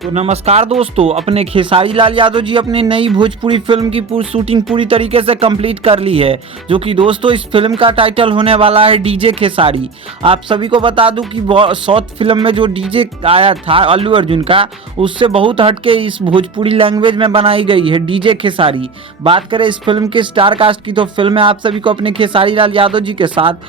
तो नमस्कार दोस्तों, अपने खेसारी लाल यादव जी अपनी नई भोजपुरी फिल्म की पूरी शूटिंग पूरी तरीके से कंप्लीट कर ली है। जो कि दोस्तों इस फिल्म का टाइटल होने वाला है डीजे खेसारी। आप सभी को बता दूं कि साउथ फिल्म में जो डीजे आया था अल्लू अर्जुन का, उससे बहुत हटके इस भोजपुरी लैंग्वेज में बनाई गई है डीजे खेसारी। बात करें इस फिल्म के स्टार कास्ट की तो फिल्म में आप सभी को अपने खेसारी लाल यादव जी के साथ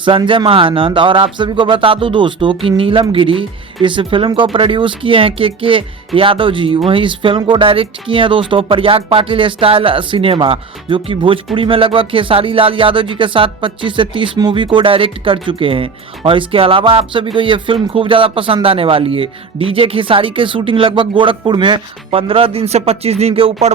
संजय महानंद, और आप सभी को बता दूं दोस्तों कि नीलम गिरी इस फिल्म को प्रोड्यूस किए हैं के यादव जी। वहीं इस फिल्म को डायरेक्ट किए हैं दोस्तों प्रयाग पाटिल स्टाइल सिनेमा, जो कि भोजपुरी में लगभग खेसारी लाल यादव जी के साथ 25 से 30 मूवी को डायरेक्ट कर चुके हैं। और इसके अलावा आप सभी को ये फिल्म खूब ज़्यादा पसंद आने वाली है। डीजे खेसारी की शूटिंग लगभग गोरखपुर में 15 दिन से 25 दिन के ऊपर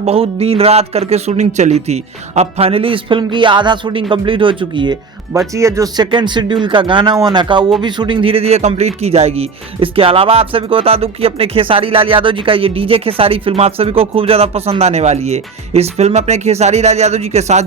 बहुत दिन रात करके शूटिंग चली थी। अब फाइनली इस फिल्म की आधा शूटिंग कंप्लीट हो चुकी है। बची है जो सेकंड शेड्यूल का गाना वाना का, वो भी शूटिंग धीरे धीरे कंप्लीट की जाएगी। इसके अलावा आप सभी को बता दूं कि अपने खेसारी लाल यादव जी का ये डीजे खेसारी फिल्म आप सभी को खूब ज़्यादा पसंद आने वाली है। इस फिल्म में अपने खेसारी लाल यादव जी के साथ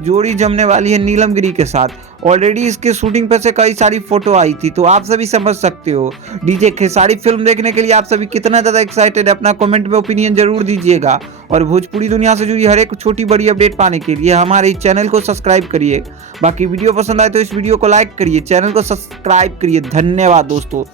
जोड़ी जमने वाली है नीलम गिरी के साथ। ऑलरेडी इसके शूटिंग पर से कई सारी फोटो आई थी, तो आप सभी समझ सकते हो डीजे खेसारी फिल्म देखने के लिए आप सभी कितना ज़्यादा एक्साइटेड है। अपना कमेंट में ओपिनियन जरूर दीजिएगा, और भोजपुरी दुनिया से जुड़ी हर एक छोटी बड़ी अपडेट पाने के लिए हमारे इस चैनल को सब्सक्राइब करिए। बाकी वीडियो पसंद आए तो इस वीडियो को लाइक करिए, चैनल को सब्सक्राइब करिए। धन्यवाद दोस्तों।